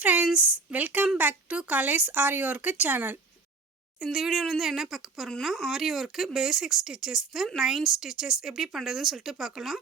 friends, welcome back to Kalai's Aari work channel. இந்த வீடியோல வந்து என்ன பார்க்க போறோம்னா ஆரி work basic stitches 9 stitches எப்படி பண்றதுன்னு சொல்லிட்டு பார்க்கலாம்.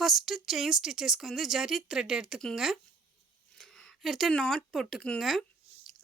First chain stitchesக்கு வந்து ஜரி thread எடுத்துக்கங்க. எடுத்து knot போட்டுக்கங்க.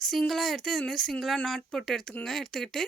சிங்கிளா எடுத்து இந்த மாதிரி சிங்கிளா knot போட்டு எடுத்துக்கங்க. எடுத்துக்கிட்டு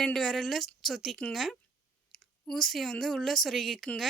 ரெண்டு விரல்ல சுத்திக்கங்க. ஊசியை வந்து உள்ள சொருகிக்கங்க.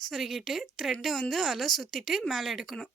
சொருகிட்டு thread வந்து அதல சுத்திட்டு மேலே எடுக்கணும்.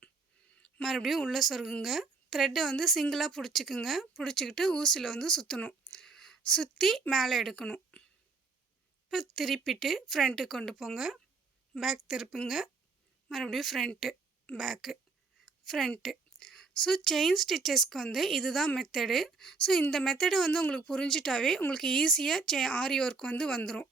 மறுபடியும் உள்ள சொருகுங்க. thread வந்து சிங்கிளா புடிச்சுக்குங்க. புடிச்சிட்டு ஊசில வந்து சுத்தணும். சுத்தி மேலே எடுக்கணும். இப்போ திருப்பிட்டு ஃப்ரண்ட் கொண்டு போங்க. பேக் திருப்புங்க. மறுபடியும் front back front. So chain ஸ்டிச்சஸ்க்கு வந்து இதுதான் மெத்தடு. ஸோ இந்த மெத்தடை வந்து உங்களுக்கு புரிஞ்சிட்டாவே உங்களுக்கு ஈஸியாக ஆரி ஒர்க் வந்து வந்துடும்.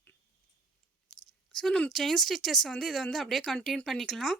ஸோ நம்ம செயின் ஸ்டிச்சஸ் வந்து இதை வந்து அப்படியே கண்டினியூ பண்ணிக்கலாம்.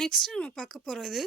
நெக்ஸ்ட் நம்ம பார்க்க போகிறது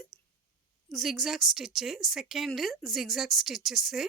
zigzag stitch. Second zigzag stitches.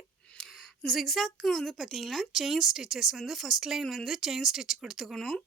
ஜிக்ஸாக்கு வந்து பார்த்திங்கன்னா செயின் ஸ்டிச்சஸ் வந்து ஃபஸ்ட் லைன் வந்து செயின் ஸ்டிச் கொடுத்துக்கணும்.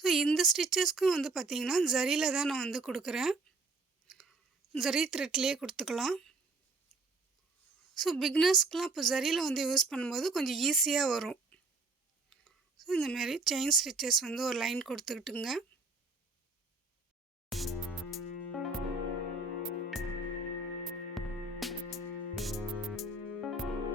ஸோ இந்த ஸ்டிச்சஸ்க்கும் வந்து பார்த்திங்கன்னா ஜரியில் தான் நான் வந்து கொடுக்குறேன். ஜரி த்ரெட்லேயே கொடுத்துக்கலாம். ஸோ பிக்னர்ஸ்க்கெலாம் இப்போ ஜரியில் வந்து யூஸ் பண்ணும்போது கொஞ்சம் ஈஸியாக வரும். ஸோ இந்தமாரி செயின் ஸ்டிச்சஸ் வந்து ஒரு லைன் கொடுத்துக்கிட்டுங்க.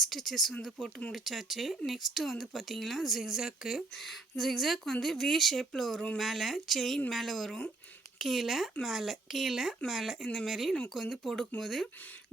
ஸ்டிச்சஸ் வந்து போட்டு முடிச்சாச்சு. நெக்ஸ்ட்டு வந்து பார்த்திங்கன்னா ஜிக்ஸாக்கு. ஜிக்ஸாக் வந்து வி ஷேப்பில் வரும். மேலே செயின் மேலே வரும், கீழே மேலே கீழே மேலே இந்தமாரி நமக்கு வந்து போடும்போது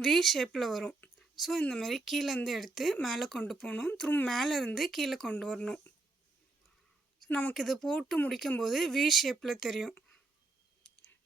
வி ஷேப்பில் வரும். ஸோ இந்தமாரி கீழேருந்து எடுத்து மேலே கொண்டு போகணும். திரும்ப மேலேருந்து கீழே கொண்டு வரணும். நமக்கு இதை போட்டு முடிக்கும்போது வி ஷேப்பில் தெரியும்.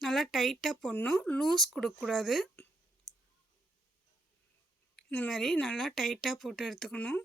நல்லா டைட்டாக போடணும். லூஸ் கொடுக்கக்கூடாது. இந்த மாதிரி நல்லா டைட்டாக போட்டு எடுத்துக்கணும்.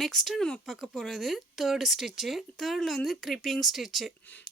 நெக்ஸ்ட்டு நம்ம பார்க்க போகிறது தேர்டு ஸ்டிச்சு. தேர்டில் வந்து க்ரிப்பிங் ஸ்டிச்சு.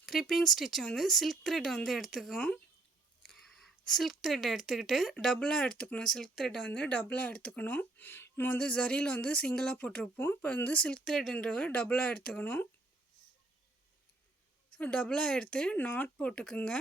க்ரிப்பிங் ஸ்டிச் வந்து சில்க் த்ரெட் வந்து எடுத்துக்குவோம். சில்க் த்ரெட் எடுத்துக்கிட்டு டபுளாக எடுத்துக்கணும். சில்க் த்ரெட்டை வந்து டபுளாக எடுத்துக்கணும். நம்ம வந்து ஜரியில் வந்து சிங்கிளாக போட்டிருப்போம். இப்போ வந்து சில்க் த்ரெட்ன்றது டபுளாக எடுத்துக்கணும். ஸோ டபுளாக எடுத்து நாட் போட்டுக்குங்க.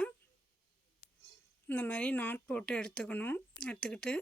இந்த மாதிரி நாட் போட்டு எடுத்துக்கணும். எடுத்துக்கிட்டு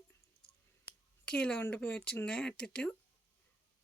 கீழே கொண்டு போய் வச்சுங்க. எடுத்துகிட்டு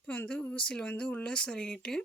இப்போ வந்து ஊசியில் வந்து உள்ளே சொருகிட்டு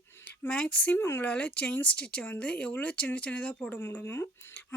மேக்ஸிமம் உங்களால் செயின் ஸ்டிச்சை வந்து எவ்வளோ சின்ன சின்னதாக போட முடியுமோ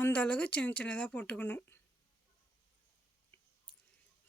அந்த அளவுக்கு சின்ன சின்னதாக போட்டுக்கணும்.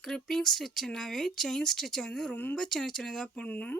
க்ரிப்பிங் ஸ்டிச்சுனாவே செயின் ஸ்டிச்சை வந்து ரொம்ப சின்ன சின்னதாக போடணும்.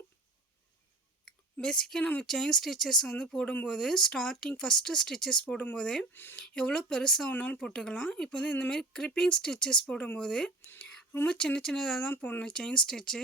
பேசிக்காக நம்ம செயின் ஸ்டிச்சஸ் வந்து போடும்போது ஃபஸ்ட்டு ஸ்டிச்சஸ் போடும்போது எவ்வளோ பெருசாக வேணாலும் போட்டுக்கலாம். இப்போ வந்து இந்தமாரி க்ரிப்பிங் ஸ்டிச்சஸ் போடும்போது ரொம்ப சின்ன சின்னதாக தான் போடணும் செயின் ஸ்டிச்சு.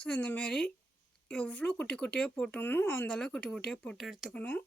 ஸோ இந்தமாரி எவ்வளோ குட்டி குட்டியாக போட்டோமோ அந்தளவு குட்டி குட்டியாக போட்டு எடுத்துக்கணும்.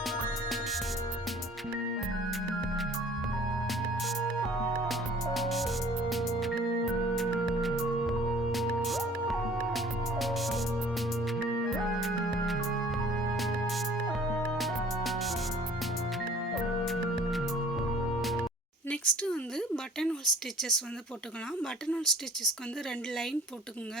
பட்டன் ஹோல் ஸ்டிச்சஸ் வந்து போட்டுக்கலாம். பட்டன் ஹோல் ஸ்டிச்சஸ்க்கு வந்து 2 லைன் போட்டுக்குங்க.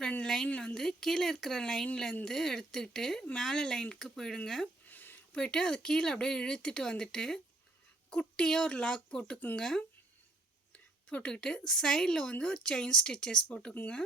2 லைனில் வந்து கீழே இருக்கிற லைன்லேருந்து எடுத்துக்கிட்டு மேலே லைனுக்கு போயிடுங்க. போயிட்டு அது கீழே அப்படியே இழுத்துட்டு வந்துட்டு குட்டியாக ஒரு லாக் போட்டுக்குங்க. போட்டுக்கிட்டு சைடில் வந்து ஒரு செயின் ஸ்டிச்சஸ் போட்டுக்குங்க.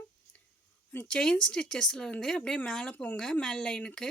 அந்த செயின் ஸ்டிச்சஸ்லேருந்தே அப்படியே மேலே போங்க. மேல் லைனுக்கு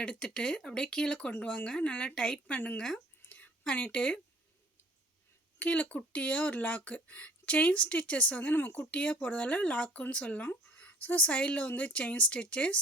எடுத்துட்டு அப்படியே கீழே கொண்டு வாங்க. நல்லா டைட் பண்ணுங்கள். பண்ணிவிட்டு கீழே குட்டியாக ஒரு லாக்கு. செயின் ஸ்டிச்சஸ் வந்து நம்ம குட்டியாக போடுறதால லாக்குன்னு சொல்லலாம். ஸோ சைடில் வந்து செயின் ஸ்டிச்சஸ்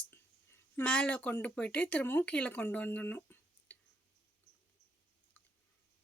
மேலே கொண்டு போயிட்டு திரும்பவும் கீழே கொண்டு வந்துடணும்.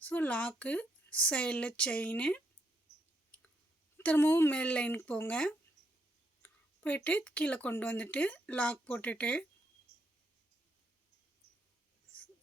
ஸோ லாக்கு, சைடில் செயினு, திரும்பவும் மேல் லைனுக்கு போங்க. போயிட்டு கீழே கொண்டு வந்துட்டு லாக் போட்டுட்டு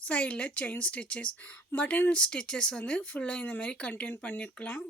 சைடில் செயின் ஸ்டிச்சஸ். பட்டன் ஸ்டிச்சஸ் வந்து ஃபுல்லாக இந்த மாதிரி கண்டினியூ பண்ணியிருக்கலாம்.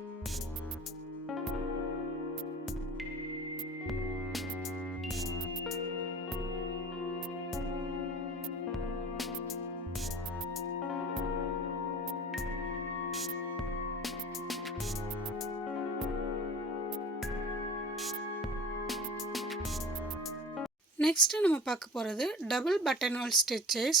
நெக்ஸ்ட்டு நம்ம பார்க்க போகிறது double buttonhole stitches.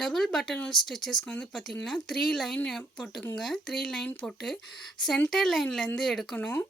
Double buttonhole ஸ்டிச்சஸ்க்கு வந்து பார்த்திங்கன்னா 3 லைன் போட்டுக்குங்க. 3 லைன் போட்டு சென்டர் லைன்லேருந்து எடுக்கணும்.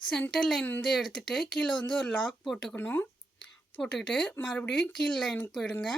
சென்டர் லைன்லேருந்து எடுத்துகிட்டு கீழே வந்து ஒரு லாக் போட்டுக்கணும். போட்டுக்கிட்டு மறுபடியும் கீழே லைனுக்கு போயிடுங்க.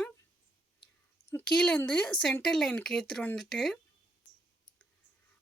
கீழேருந்து சென்டர் லைனுக்கு ஏற்றுட்டு வந்துட்டு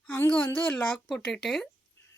அங்கே வந்து ஒரு லாக் போட்டுட்டு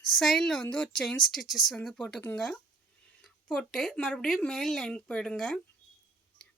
சைடில் வந்து ஒரு செயின் ஸ்டிச்சஸ் வந்து போட்டுக்குங்க. போட்டு மறுபடியும் மேல் லைனுக்கு போயிடுங்க.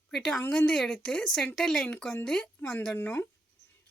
போயிட்டு அங்கேருந்து எடுத்து சென்டர் லைனுக்கு வந்து வந்துடணும்.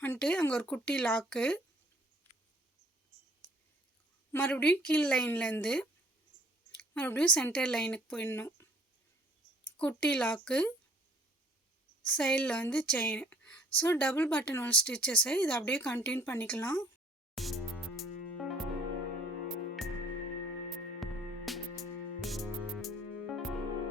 வந்துட்டு அங்கே ஒரு குட்டி லாக்கு. மறுபடியும் கீழ் லைன்லேருந்து மறுபடியும் சென்டர் லைனுக்கு போயிடணும். குட்டி லாக்கு, சைடில் வந்து chain. So double buttonhole ஸ்டிச்சஸை இதை அப்படியே கண்டினியூ பண்ணிக்கலாம்.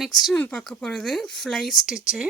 நெக்ஸ்ட்டு நம்ம பார்க்க போகிறது ஃப்ளை ஸ்டிச்சு.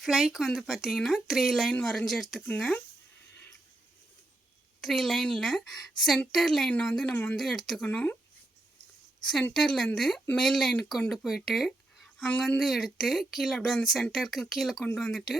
ஃப்ளைக்கு வந்து பார்த்திங்கன்னா 3 லைன் வரைஞ்சி எடுத்துக்கோங்க. 3 லைனில் சென்டர் லைன் வந்து நம்ம வந்து எடுத்துக்கணும். சென்டர்லேருந்து மேல் லைனுக்கு கொண்டு போயிட்டு அங்கேருந்து எடுத்து கீழே அப்படியே அந்த சென்டருக்கு கீழே கொண்டு வந்துட்டு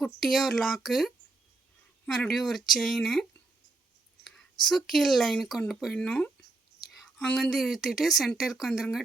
குட்டியாக ஒரு லாக்கு, மறுபடியும் ஒரு செயினு. ஸோ கீழே லைனுக்கு கொண்டு போயிடணும். அங்கேருந்து இழுத்துட்டு சென்டருக்கு வந்துடுங்க.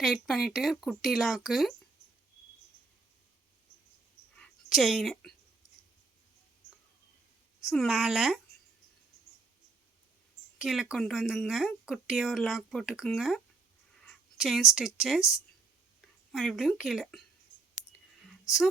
டைட் பண்ணிவிட்டு குட்டி லாக்கு, செயின். ஸோ மேலே கீழே கொண்டு வந்துங்க. குட்டியாக ஒரு லாக் போட்டுக்குங்க. செயின் ஸ்டிச்சஸ், மறுபடியும் கீழே. ஸோ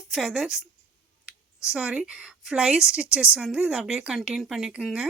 ஃப்ளை ஸ்டிச்சஸ் வந்து இதை அப்படியே கண்டினியூ பண்ணிக்கோங்க.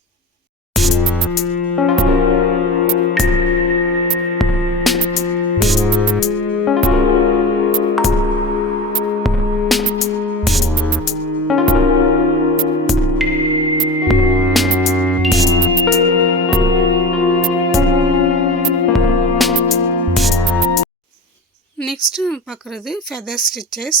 நெக்ஸ்ட்டு நம்ம பார்க்குறது ஃபெதர் ஸ்டிச்சஸ்.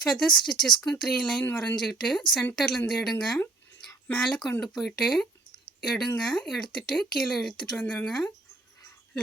ஃபெதர் ஸ்டிச்சஸ்க்கும் 3 லைன் வரைஞ்சிக்கிட்டு சென்டர்லேருந்து எடுங்க, மேலே கொண்டு போயிட்டு எடுங்க, எடுத்துகிட்டு கீழே இழுத்துட்டு வந்துடுங்க.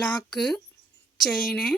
லாக்கு, செயினு,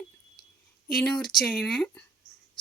இன்னொரு செயினு.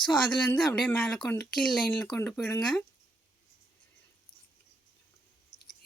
ஸோ அதுலேருந்து அப்படியே மேலே கீழ் லைனில் கொண்டு போயிடுங்க.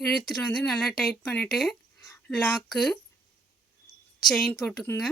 இழுத்துட்டு வந்து நல்லா டைட் பண்ணிவிட்டு லாக்கு, செயின் போட்டுக்குங்க.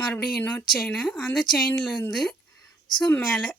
மறுபடியும் இன்னொரு செயினு, அந்த செயின்லேருந்து ஸோ மேலே.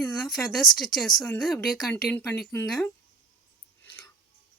இதுதான் ஃபெதர் ஸ்டிச்சஸ் வந்து அப்படியே கண்டினியூ பண்ணிக்கோங்க.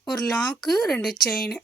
ஒரு லாக்கு, 2 செயினு.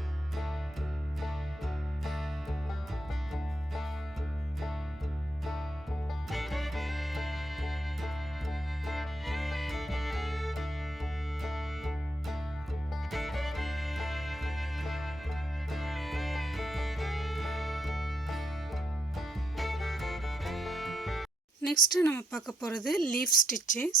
நெக்ஸ்ட்டு நம்ம பார்க்க போகிறது லீஃப் ஸ்டிச்சஸ்.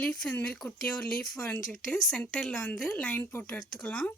லீஃப் இந்தமாரி குட்டியாக ஒரு லீஃப் வரைஞ்சிக்கிட்டு சென்டரில் வந்து லைன் போட்டு எடுத்துக்கலாம்.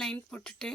லைன் போட்டுட்டு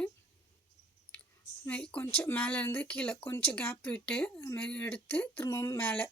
இதுமாரி கொஞ்சம் மேலேருந்து கீழே கொஞ்சம் கேப் விட்டு அதுமாரி எடுத்து திரும்பவும் மேலே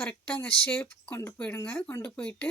கரெக்டாக அந்த ஷேப் கொண்டு போயிடுங்க. கொண்டு போயிட்டு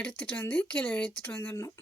எடுத்துகிட்டு வந்து கீழே இழுத்துட்டு வந்துடணும்.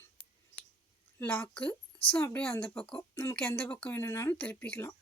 லாக்கு. ஸோ அப்படியே அந்த பக்கம் நமக்கு எந்த பக்கம் வேணும்னாலும் திருப்பிக்கலாம்.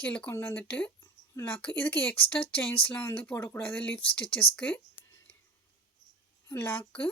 கீழே கொண்டு வந்துட்டு லாக்கு. இதுக்கு எக்ஸ்ட்ரா செயின்ஸ்லாம் வந்து போடக்கூடாது. Leaf ஸ்டிச்சஸ்க்கு lock.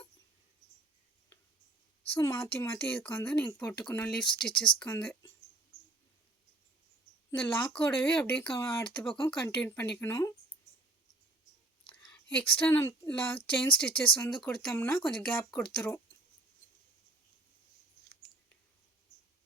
ஸோ மாற்றி மாற்றி இதுக்கு வந்து நீங்கள் போட்டுக்கணும். லீஃப் ஸ்டிச்சஸ்க்கு வந்து இந்த லாக்கோடவே அப்படியே அடுத்த பக்கம் கண்டினியூ பண்ணிக்கணும். எக்ஸ்ட்ரா நம்ம செயின் ஸ்டிச்சஸ் வந்து கொடுத்தோம்னா கொஞ்சம் கேப் கொடுத்துரும்.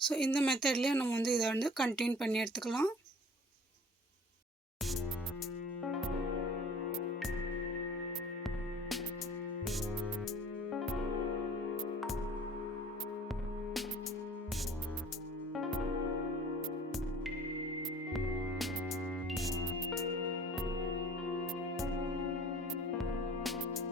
ஸோ இந்த மெத்தட்லேயே நம்ம வந்து இதை வந்து கண்டினியூ பண்ணி எடுத்துக்கலாம்.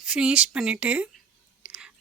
ஃபினிஷ் பண்ணிவிட்டு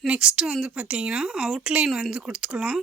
நெக்ஸ்ட்டு வந்து பார்த்திங்கன்னா அவுட்லைன் வந்து கொடுத்துக்கலாம்.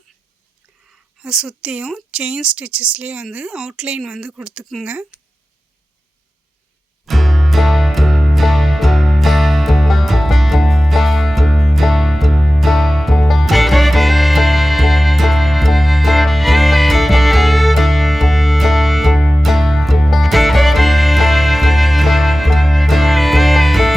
அதை சுற்றியும் செயின் ஸ்டிச்சஸ்லேயே வந்து அவுட்லைன் வந்து கொடுத்துக்குங்க.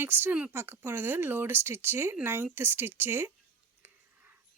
நெக்ஸ்ட்டு நம்ம பார்க்க போகிறது load stitch, 9th stitch.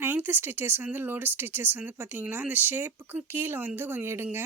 9th stitches வந்து லோடு ஸ்டிச்சஸ் வந்து பார்த்திங்கன்னா அந்த ஷேப்புக்கு கீழே வந்து கொஞ்சம் எடுங்க.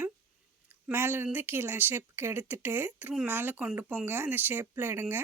மேலேருந்து கீழே ஷேப்புக்கு எடுத்துகிட்டு திரும்ப மேலே கொண்டு போங்க. அந்த ஷேப்பில் எடுங்க.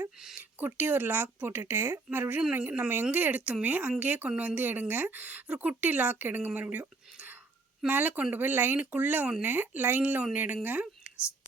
குட்டி ஒரு லாக் போட்டுட்டு மறுபடியும் நம்ம எங்கே எடுத்தோமே அங்கேயே கொண்டு வந்து எடுங்க. ஒரு குட்டி லாக் எடுங்க. மறுபடியும் மேலே கொண்டு போய் லைனுக்குள்ளே ஒன்று, லைனில் ஒன்று எடுங்க.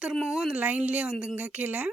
திரும்பவும் அந்த லைன்லேயே வந்துங்க கீழே.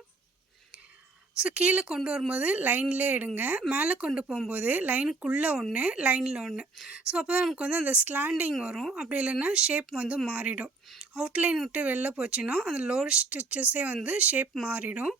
ஸோ கீழே கொண்டு வரும்போது லைன்லேயே எடுங்க. மேலே கொண்டு போகும்போது லைனுக்குள்ளே ஒன்று, லைனில் ஒன்று. ஸோ அப்போ தான் நமக்கு வந்து அந்த ஸ்லாண்டிங் வரும். அப்படி இல்லைன்னா ஷேப் வந்து மாறிடும். அவுட்லைன் விட்டு வெளில போச்சுன்னா அந்த லோடு ஸ்டிச்சஸே வந்து ஷேப் மாறிடும்.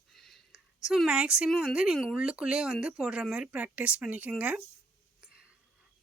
ஸோ மேக்ஸிமம் வந்து நீங்கள் உள்ளுக்குள்ளேயே வந்து போடுற மாதிரி ப்ராக்டிஸ் பண்ணிக்கோங்க.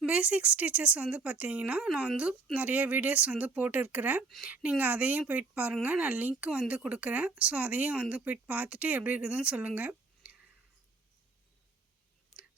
பேசிக் ஸ்டிச்சஸ் வந்து பார்த்திங்கன்னா நான் வந்து நிறைய வீடியோஸ் வந்து போட்டிருக்கிறேன். நீங்கள் அதையும் போய்ட்டு பாருங்கள். நான் லிங்க் வந்து கொடுக்குறேன். ஸோ அதையும் வந்து போய்ட்டு பார்த்துட்டு எப்படி இருக்குதுன்னு சொல்லுங்கள்.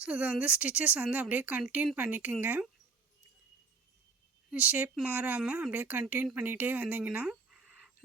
ஸோ இதை வந்து ஸ்டிச்சஸ் வந்து அப்படியே கண்டினியூ பண்ணிக்கோங்க. ஷேப் மாறாமல் அப்படியே கண்டினியூ பண்ணிகிட்டே வந்தீங்கன்னா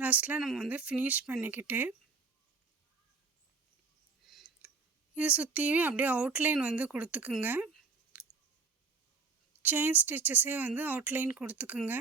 லாஸ்ட்டில் நம்ம வந்து ஃபினிஷ் பண்ணிக்கிட்டு இது சுற்றியுமே அப்படியே அவுட்லைன் வந்து கொடுத்துக்குங்க. செயின் ஸ்டிச்சஸே வந்து அவுட்லைன் கொடுத்துக்குங்க.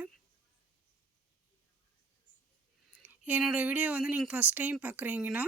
என்னோடய வீடியோ வந்து நீங்கள் ஃபஸ்ட் டைம் பார்க்குறீங்கன்னா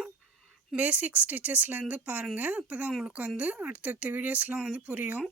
பேசிக் ஸ்டிச்சஸ்லேருந்து பாருங்கள். அப்போ தான் உங்களுக்கு வந்து அடுத்தடுத்த வீடியோஸ்லாம் வந்து புரியும்.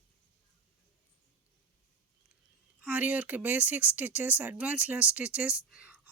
Aari work basic stitches, advance level stitches,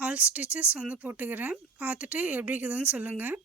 all stitches வந்து போட்டுக்கிறேன். பார்த்துட்டு எப்படி இருக்குதுன்னு சொல்லுங்கள்.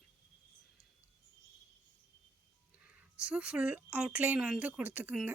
ஸோ ஃபுல் அவுட்லைன் வந்து கொடுத்துக்குங்க.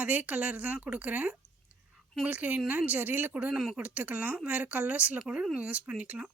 அதே கலர் தான் கொடுக்குறேன். உங்களுக்கு வேணுன்னா ஜரியில் கூட நம்ம கொடுத்துக்கலாம். வேறு கலர்ஸில் கூட நம்ம யூஸ் பண்ணிக்கலாம்.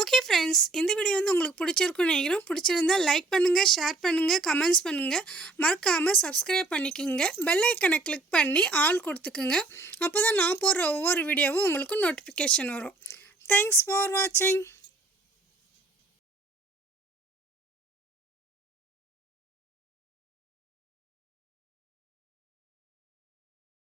ஓகே ஃப்ரெண்ட்ஸ், இந்த வீடியோ வந்து உங்களுக்கு பிடிச்சிருக்குன்னு நினைக்கிறோம். பிடிச்சிருந்தா லைக் பண்ணுங்கள், ஷேர் பண்ணுங்கள், கமெண்ட்ஸ் பண்ணுங்கள். மறக்காமல் சப்ஸ்கிரைப் பண்ணிக்கோங்க. பெல் ஐக்கனை கிளிக் பண்ணி ஆல் கொடுத்துக்குங்க. அப்போ தான் நான் போடுற ஒவ்வொரு வீடியோவும் உங்களுக்கு நோட்டிஃபிகேஷன் வரும். தேங்க்ஸ் ஃபார் வாட்சிங்.